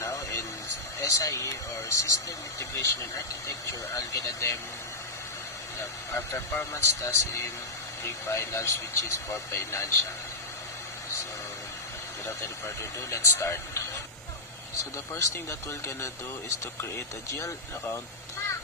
now in SIE or System Integration and Architecture algorithm our performance task in pre-finals, which is for financial. So without any further ado, let's start. So the first thing that we're gonna do is to create a GL account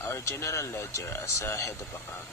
or general ledger as a head of account.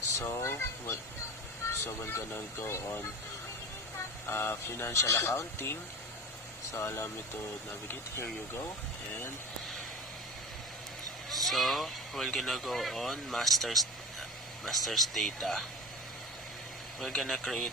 So we're gonna go on financial accounting. So allow me to navigate. Here you go. And so we're gonna go on master's data. We're gonna create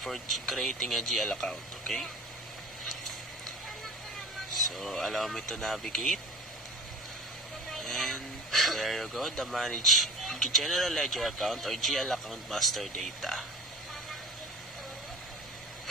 for creating a GL account. Okay. So allow me to navigate. And there you go. The manage general ledger account or GL account master data.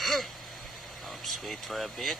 Oops, wait for a bit.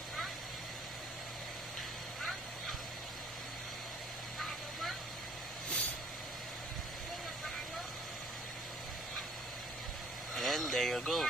And there you go.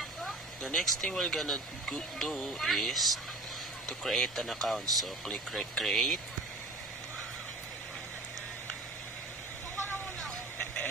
The next thing we're gonna do is to create an account. So click create.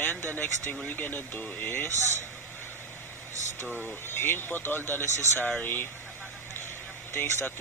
And the next thing we're gonna do is to input all the necessary things that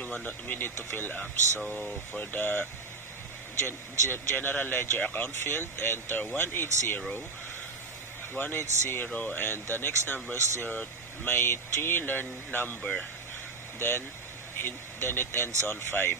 we need to fill up. So for the general ledger account field, enter 180 and the next number is my 3 learn number, then it ends on 5.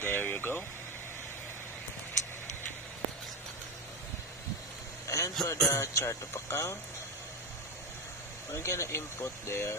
There you go. And for the chart of account, we're gonna input there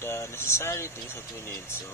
the necessary things that we need. So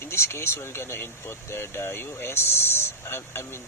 in this case, we're gonna input there the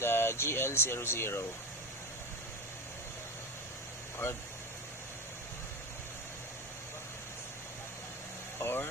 the GL00 or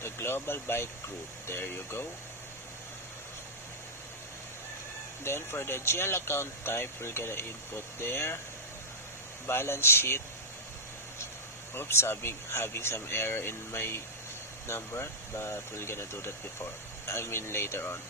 the global bike group. There you go. Then for the GL account type, we're gonna input there balance sheet. Oops, having some error in my number, but we're gonna do that later on.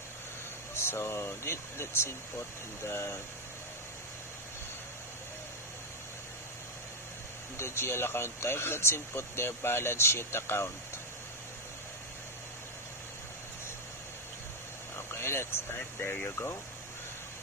So let's input in the GL account type. Let's input their balance sheet account. Okay, let's type. There you go.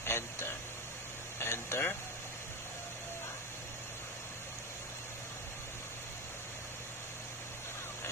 Enter.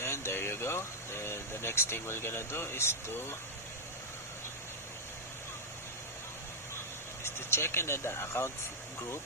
And there you go. And the next thing we're gonna do is to check in the account group.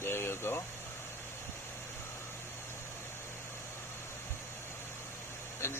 There you go. And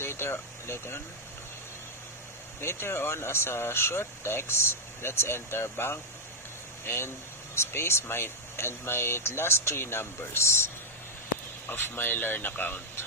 later on as a short text, let's enter bank and space my last 3 numbers of my learn account.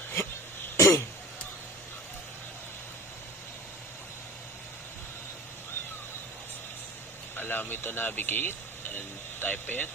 Allow me to navigate and type it.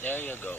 There you go.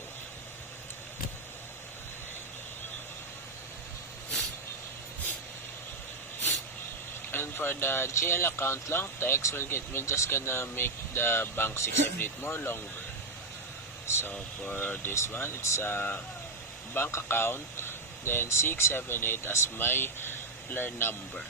And for the GL account long text, we're just gonna make the bank 678 more longer. So for this one, it's a bank account, then 678 as my learn number.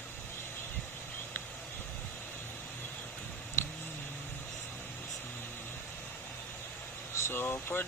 So for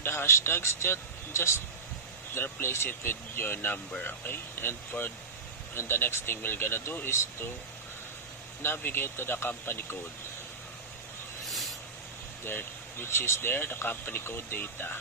the hashtags, just replace it with your number, okay? And the next thing we're gonna do is to navigate to the company code. There, which is there, the company code data.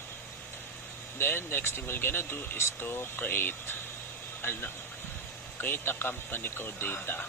Then next thing we're gonna do is to create a company code data.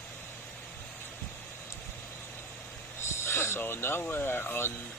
So now we're on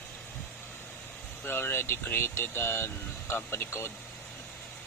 we already created an company code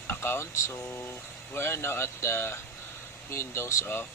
account, so we are now at the windows of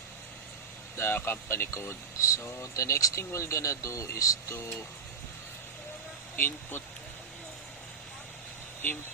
the company code. So the next thing we're gonna do is to input imp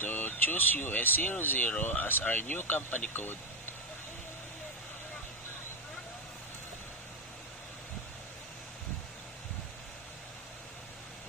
to choose US00 as our new company code.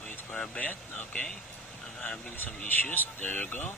Wait for a bit. Okay, I'm having some issues. There you go.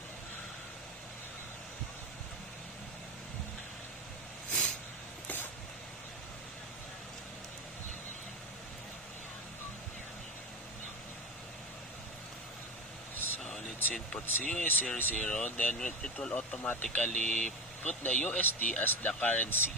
So let's input US00, then it will automatically put the USD as the currency.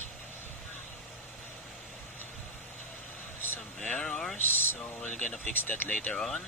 Some errors, so we're gonna fix that later on.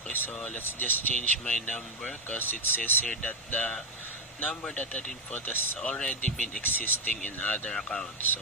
Okay, so let's just change my number because it says here that the number that I input has already been existing in other accounts. So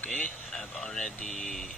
okay, I've already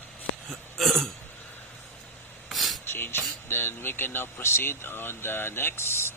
changed it. Then we can now proceed on the next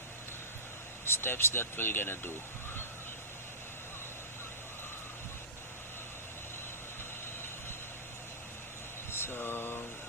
steps that we're gonna do. So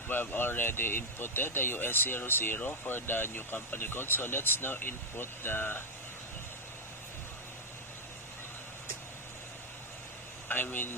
we have already inputted the US00 for the new company code. So let's now input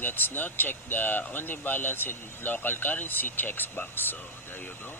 let's now check the only balance in local currency checks box. So there you go.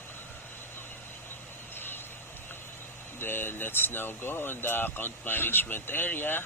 Then let's now go on the account management area.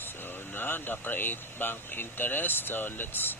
So now the create bank interest. So let's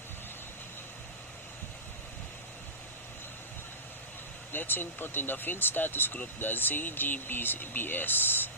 input in the fin status group the ZGBS.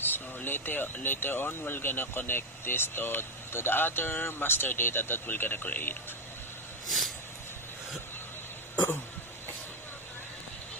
So later on we're gonna connect this to the other master data that we're gonna create.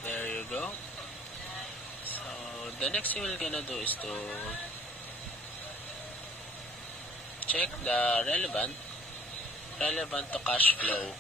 There you go. So the next thing we're gonna do is to check the relevant to cash flow.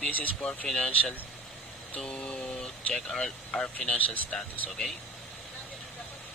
This is for financial, to check our financial status. Okay,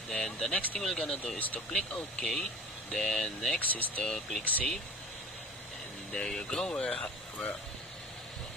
then the next thing we're gonna do is to click OK. Then next is to click save, and there you go. We're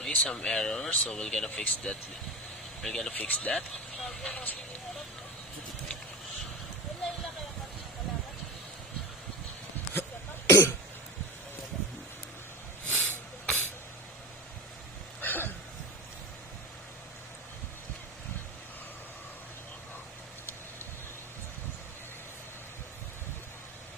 okay, some errors, so we're gonna fix that.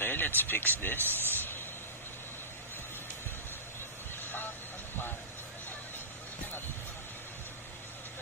Okay, let's fix this.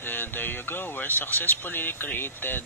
And there you go. We're successfully created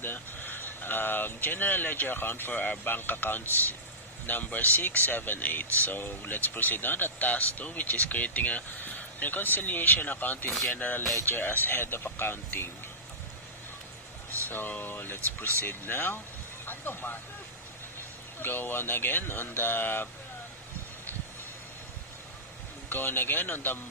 general ledger account for our bank accounts number 678. So let's proceed on to task 2, which is creating a reconciliation account in general ledger as head of accounting. So let's proceed now. Go on again on the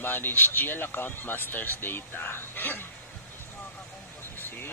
manage GL account masters data. See,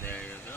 there you go.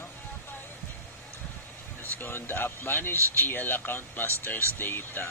Let's go on the app manage GL account masters data.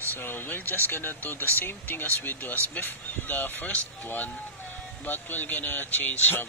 So we're just gonna do the same thing as we do as the first one, but we're gonna change some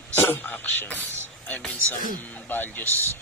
actions. Some values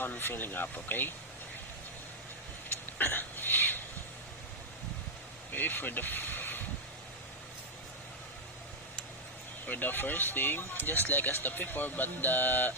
on filling up. Okay. Okay, for the first thing, just like as the before, but the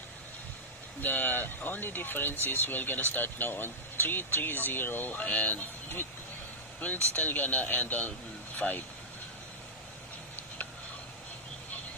The only difference is we're gonna start now on 330 and we're still gonna end on 5.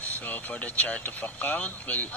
So for the chart of account,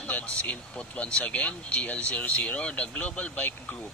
let's input once again GL00, the Global Bike Group.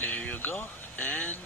There you go. And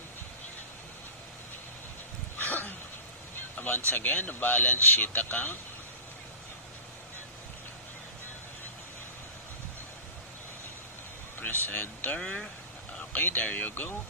once again, the balance sheet account. Presenter. Okay, there you go.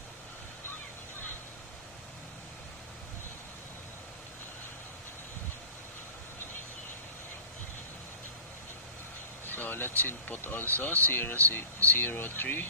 So let's input also 003.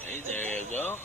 Okay, there you go.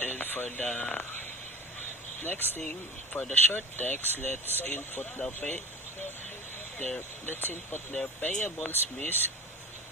And for the next thing, for the short text, let's input their payables miss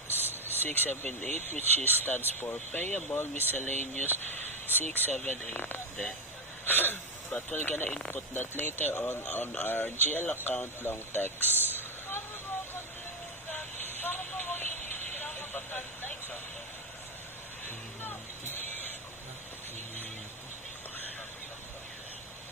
678, which stands for payable miscellaneous 678. Then, but we're gonna input that later on our GL account long text.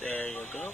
There you go.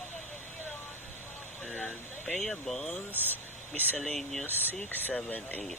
And payables miscellaneous 678.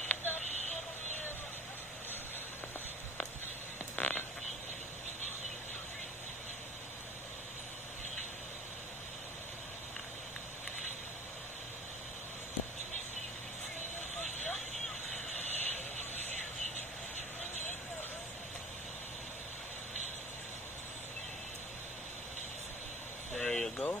There you go.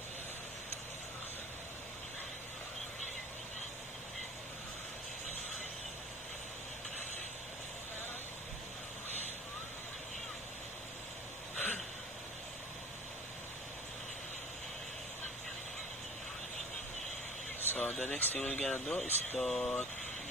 So the next thing we're gonna do is to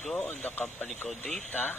go on the company code data.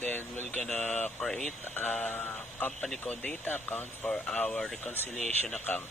Then we're gonna create a company code data account for our reconciliation account.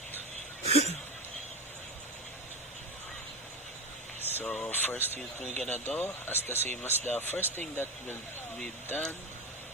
So first thing we're gonna do, as the same as the first thing that will be done,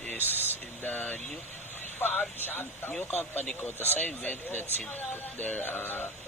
is in the new company code assignment. Let's input there.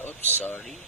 Oops, sorry.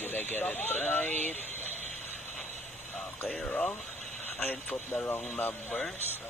Did I get it right? Okay, wrong. I input the wrong number. So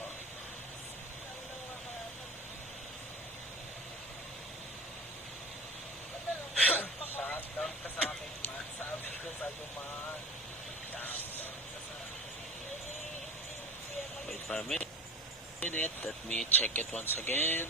wait for a minute. Let me check it once again.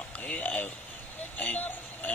Okay, I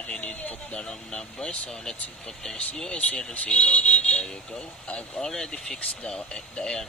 really put the wrong number, so let's input there's US00. There you go. I've already fixed the error.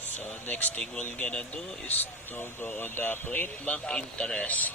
So next thing we're gonna do is to go on the create bank interest.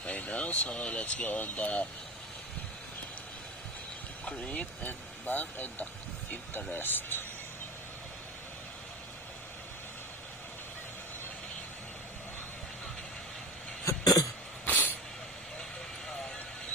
Okay, now so let's go on the create and bank and the interest.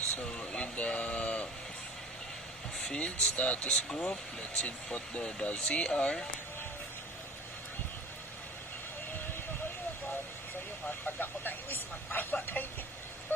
So in the field status group, let's input there the ZR.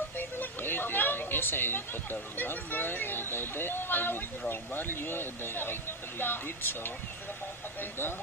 Okay, then I guess I input the number and I withdraw value and I already did so. And now,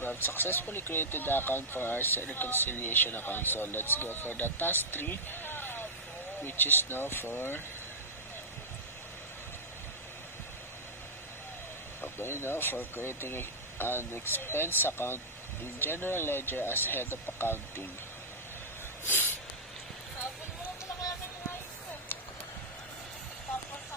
we have successfully created the account for our reconciliation account. So let's go for the task 3, which is now for creating an expense account in general ledger as head of accounting.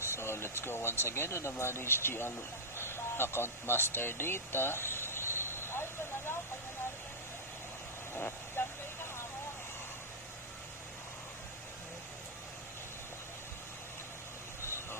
So let's go once again on the manage GL account master data. So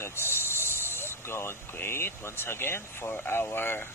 let's go and create once again for our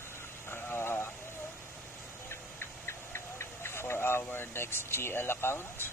next GL account.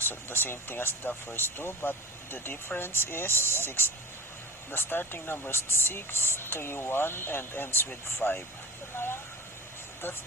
So the same thing as the first two, but the difference is the starting number is 631 and ends with 5. That's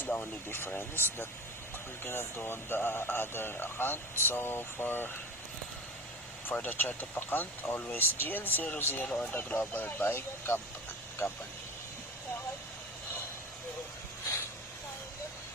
the only difference that we're gonna do on the other account. So for the chart of account, always GL00 or the global by company.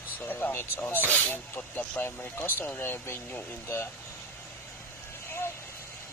So let's also input the primary cost or revenue in the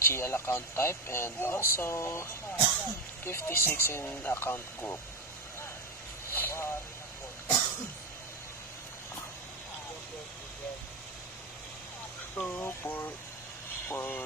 GL account type and also 56 in account group. So for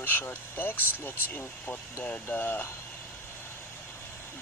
short text, let's input there the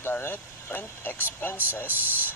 direct rent expenses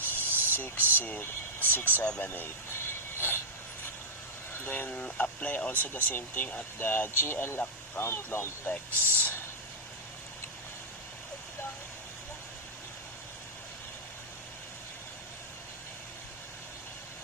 678. Then apply also the same thing at the GL account long text.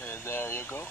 And there you go.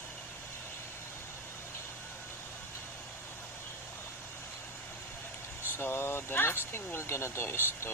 So the next thing we're gonna do is to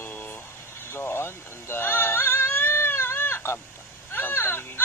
go on the company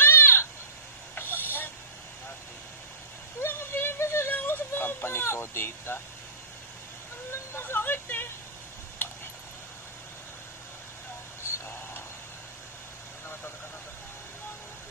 code data.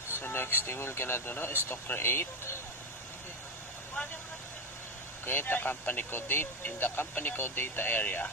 So next thing we're gonna do now is to create a company code data in the company code data area.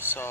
So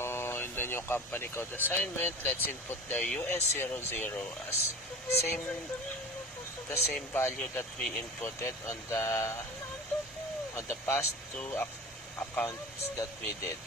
in the new company code assignment, let's input the US00 as the same value that we inputted on the past two accounts that we did.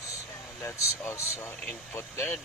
So let's also input there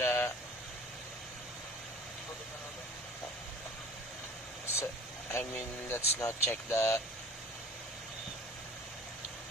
let's now check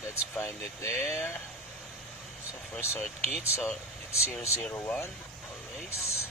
let's find it there. So for sort kit, so it's 001 always.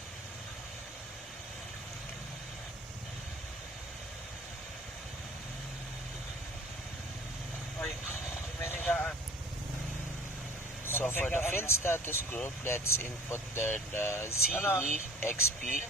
So for the field status group, let's input there the ZEXP.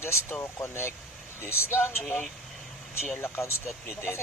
Just to connect these 3 GL accounts that we did.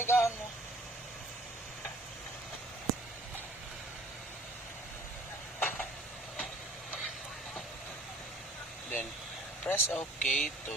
Then press OK to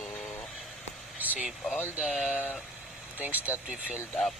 save all the things that we filled up.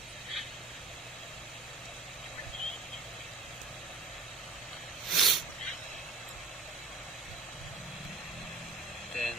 Then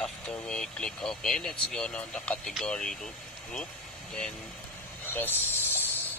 after we click OK, let's go on the category group. Then press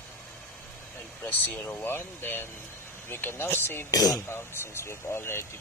01. Then we can now save the account since we've already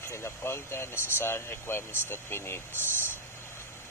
filled up all the necessary requirements that we need.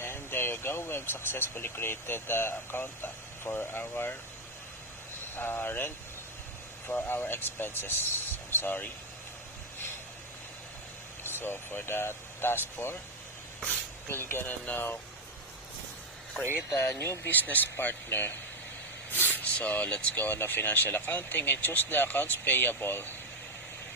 And there you go, we have successfully created the account for our rent, for our expenses. I'm sorry. So for the task 4, we're gonna now create a new business partner. So let's go on the financial accounting and choose the accounts payable.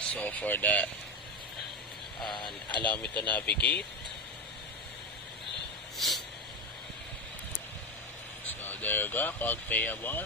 So for that, allow me to navigate. So there you go, account payable.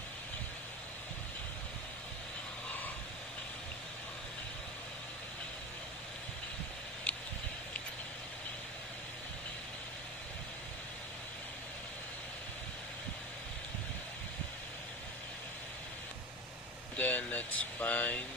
Then let's find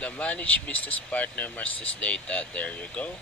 the manage business partner master's data. There you go.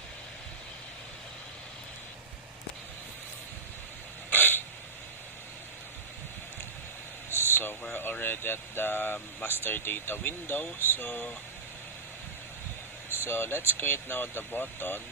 So we're already at the master data window. So let's create now the button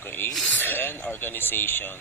create an organization,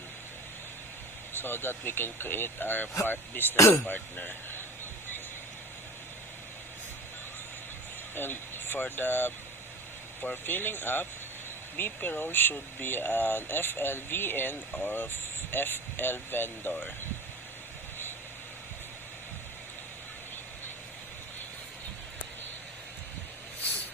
so that we can create our business partner. And for filling up, BP role should be an FLVN or FL vendor.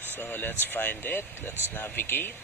So let's find it. Let's navigate.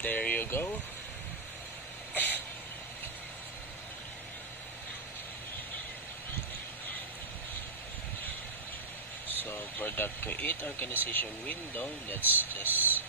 There you go. So for the create organization window, let's just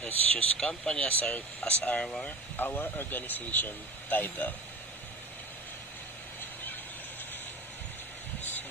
let's choose company as our organization title. So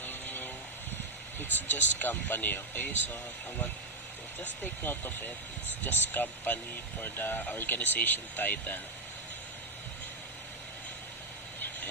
it's just company, okay? So I want to just take note of it. It's just company for the organization title.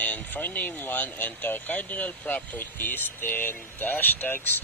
And for name 1, enter cardinal properties, then the hashtags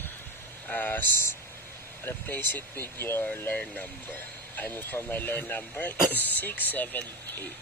replace it with your learn number. I mean, for my learn number is 678.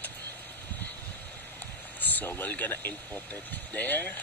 So we're gonna input it there.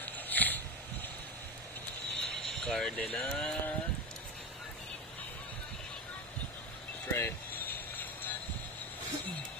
Cardinal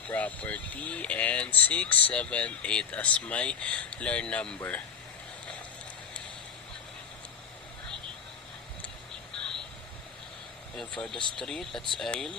property and 678 as my learn number. And for the street, let's add.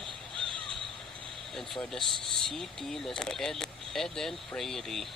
And for the city, let's add Eden Prairie.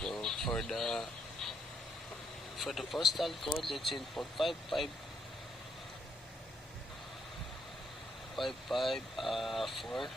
So for the postal code, let's input 55554.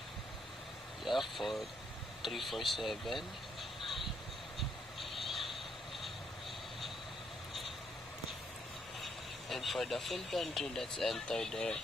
Yeah, 4347. And for the field country, let's enter there.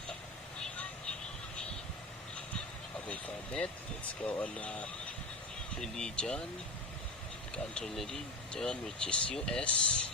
Okay, for that, let's go on religion, country religion, which is US.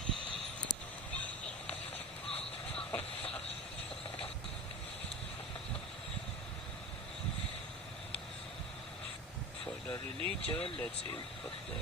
For the religion, let's input the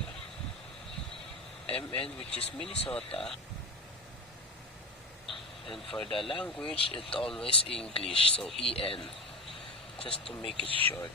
MN, which is Minnesota. And for the language, it's always English, so EN, just to make it short.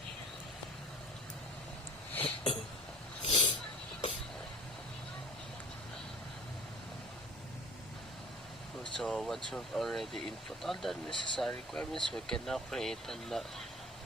So once we've already input all the necessary requirements, we can now create an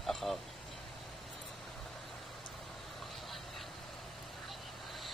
account.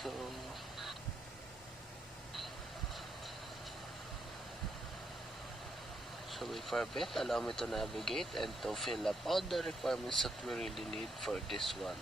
So before a bit, allow me to navigate and to fill up all the requirements that we really need for this one.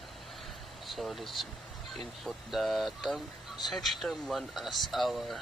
So let's input the search term 1 as our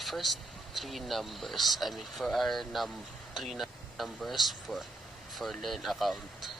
first three numbers. For our three numbers for learn account.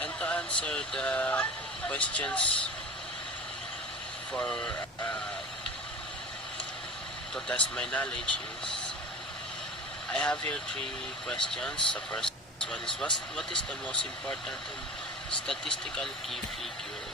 And to answer the questions for to test my knowledge is, I have here three questions. The first one is, what is the most important statistical key figure?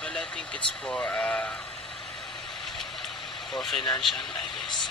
Well, I think it's for financial, I guess,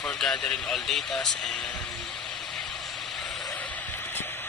for gathering all data and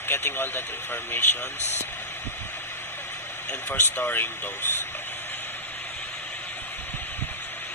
getting all that informations, and for storing those,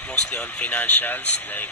mostly on financials, like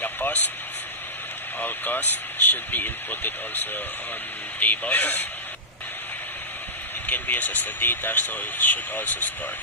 the cost. All costs should be inputted also on tables. It can be used as the data, so it should also store.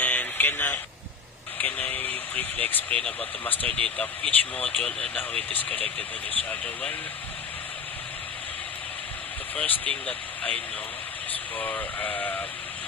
And can I briefly explain about the master data of each module and how it is connected with each other? Well, the first thing that I know is for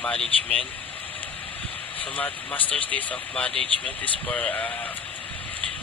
management. So master data of management is for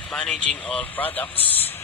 managing all products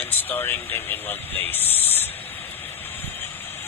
and storing them in one place.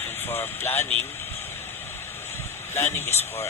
And for planning is for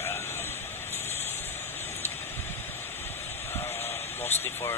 mostly for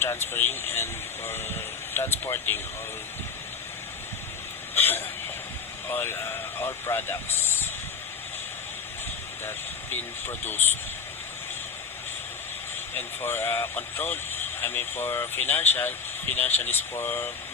transferring and for transporting all products that been produced. And for control, for financial is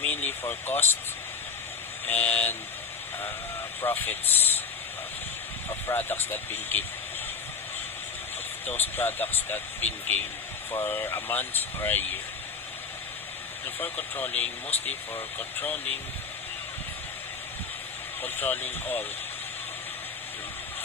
mainly for cost and profits of products that been gained, for a month or a year. And for controlling, mostly for controlling all,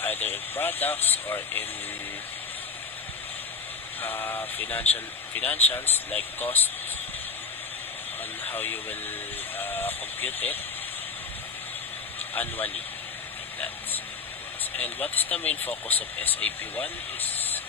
either in products or in financials, like cost, on how you will compute it annually, like that. And what is the main focus of SAP 1 is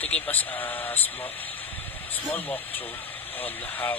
to give us a small walkthrough on how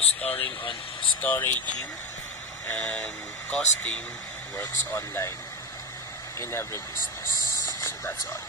storaging and costing works online in every business. So that's all.